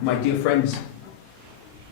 My dear friends,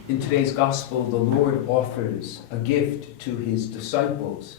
in today's gospel, the Lord offers a gift to his disciples,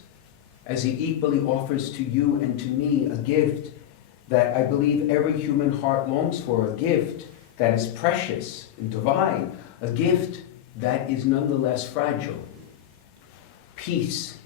as he equally offers to you and to me a gift that I believe every human heart longs for, a gift that is precious and divine, a gift that is nonetheless fragile. Peace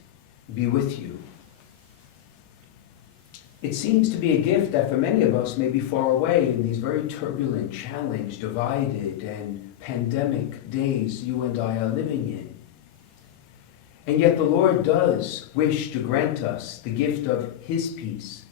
be with you. It seems to be a gift that for many of us may be far away in these very turbulent, challenged, divided, and pandemic days you and I are living in. And yet the Lord does wish to grant us the gift of his peace,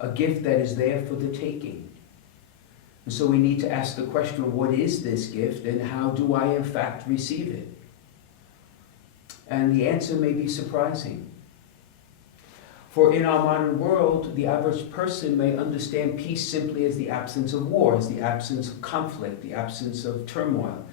a gift that is there for the taking. And so we need to ask the question, what is this gift and how do I in fact receive it? And the answer may be surprising. For in our modern world, the average person may understand peace simply as the absence of war, as the absence of conflict, the absence of turmoil.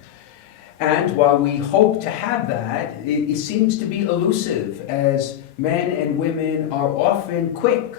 And while we hope to have that, it seems to be elusive, as men and women are often quick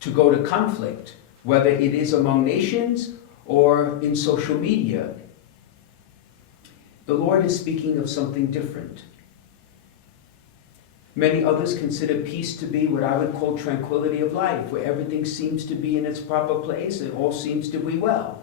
to go to conflict, whether it is among nations or in social media. The Lord is speaking of something different. Many others consider peace to be what I would call tranquility of life, where everything seems to be in its proper place and all seems to be well.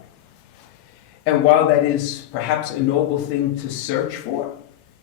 And while that is perhaps a noble thing to search for,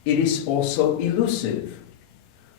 it is also elusive.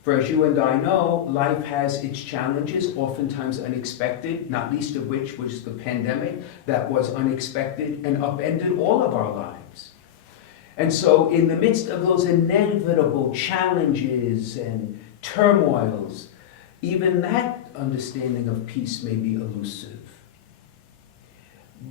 For as you and I know, life has its challenges, oftentimes unexpected, not least of which was the pandemic that was unexpected and upended all of our lives. And so in the midst of those inevitable challenges and turmoils, even that understanding of peace may be elusive.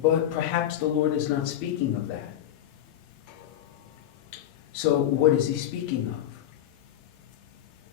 But perhaps the Lord is not speaking of that. So what is he speaking of?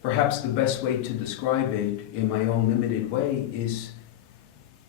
Perhaps the best way to describe it in my own limited way is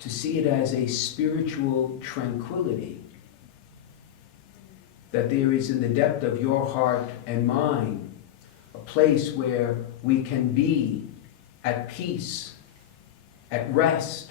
to see it as a spiritual tranquility that there is in the depth of your heart and mine a place where we can be at peace, at rest,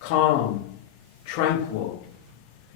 calm, tranquil,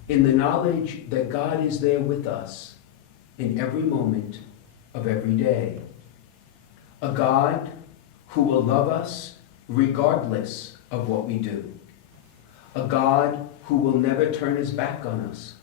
in the knowledge that God is there with us in every moment of every day. A God who will love us regardless of what we do. A God who will never turn his back on us.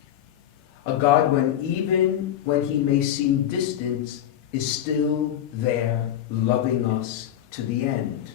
A God even when he may seem distant, is still there loving us to the end.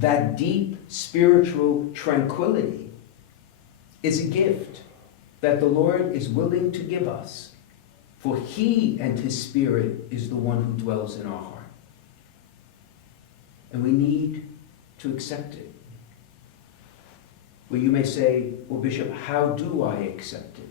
That deep spiritual tranquility is a gift that the Lord is willing to give us, for he and his Spirit is the one who dwells in our heart. And we need to accept it. Well, you may say, well, Bishop, how do I accept it?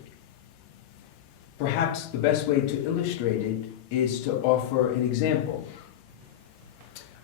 Perhaps the best way to illustrate it is to offer an example.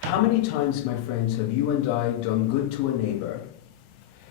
How many times, my friends, have you and I done good to a neighbor,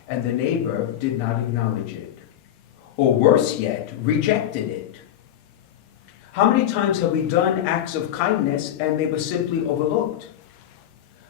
and the neighbor did not acknowledge it? Or worse yet, rejected it? How many times have we done acts of kindness and they were simply overlooked?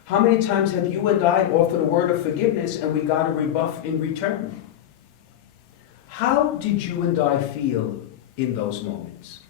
How many times have you and I offered a word of forgiveness and we got a rebuff in return? How did you and I feel in those moments?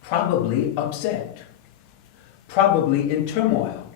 Probably upset. Probably in turmoil.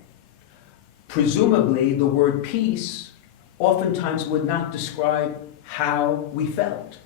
Presumably the word peace oftentimes would not describe how we felt.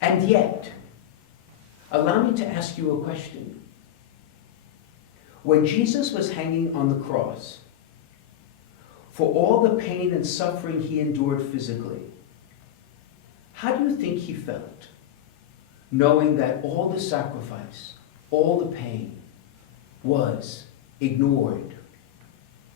And yet, allow me to ask you a question. When Jesus was hanging on the cross, for all the pain and suffering he endured physically, how do you think he felt, knowing that all the sacrifice, all the pain was ignored,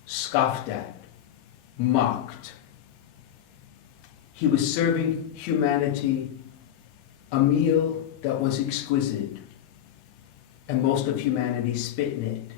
scoffed at, mocked? He was serving humanity a meal that was exquisite, and most of humanity spit in it.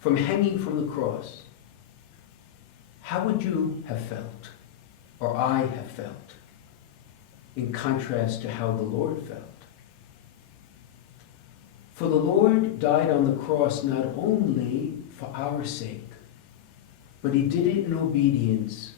From hanging from the cross, how would you have felt, or I have felt, in contrast to how the Lord felt? For the Lord died on the cross not only for our sake, but he did it in obedience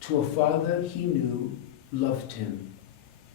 to a father he knew loved him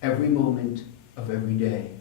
every moment of every day.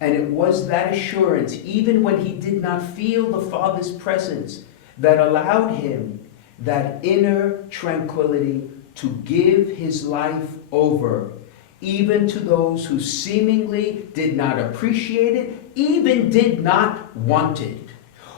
And it was that assurance, even when he did not feel the Father's presence, that allowed him that inner tranquility to give his life over, even to those who seemingly did not appreciate it, even did not want it.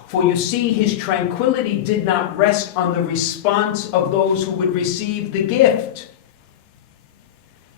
For you see, his tranquility did not rest on the response of those who would receive the gift.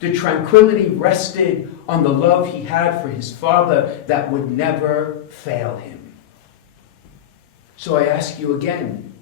The tranquility rested on the love he had for his Father that would never fail him. So I ask you again,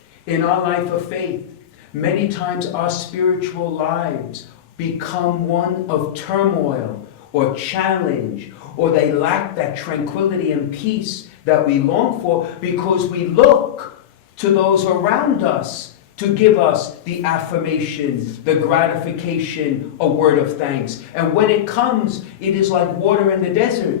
in our life of faith, many times our spiritual lives become one of turmoil or challenge, or they lack that tranquility and peace that we long for because we look to those around us to give us the affirmation, the gratification, a word of thanks. And when it comes, it is like water in the desert.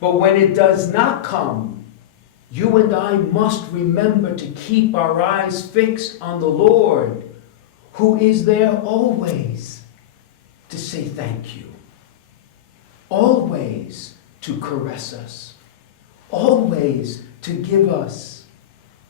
But when it does not come, you and I must remember to keep our eyes fixed on the Lord, who is there always to say thank you, always to caress us, always to give us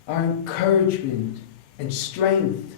our encouragement and strength.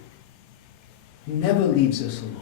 He never leaves us alone.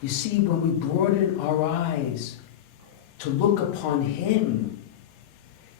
You see, when we broaden our eyes to look upon him,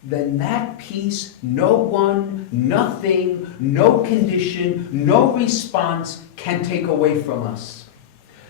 then that peace, no one, nothing, no condition, no response can take away from us,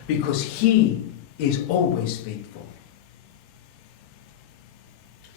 because he is always faithful.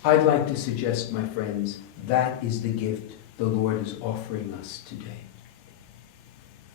I'd like to suggest, my friends, that is the gift the Lord is offering us today.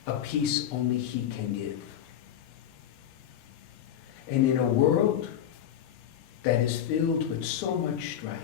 A peace only he can give. And in a world that is filled with so much strife,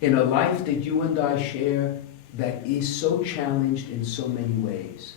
in a life that you and I share that is so challenged in so many ways,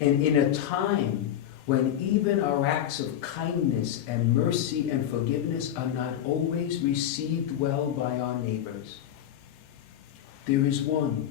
and in a time when even our acts of kindness and mercy and forgiveness are not always received well by our neighbors, there is one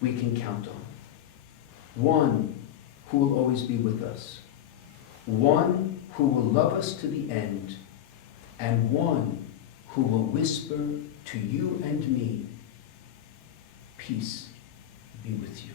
we can count on. One who will always be with us. One who will love us to the end. And one who will whisper to you and me, peace be with you.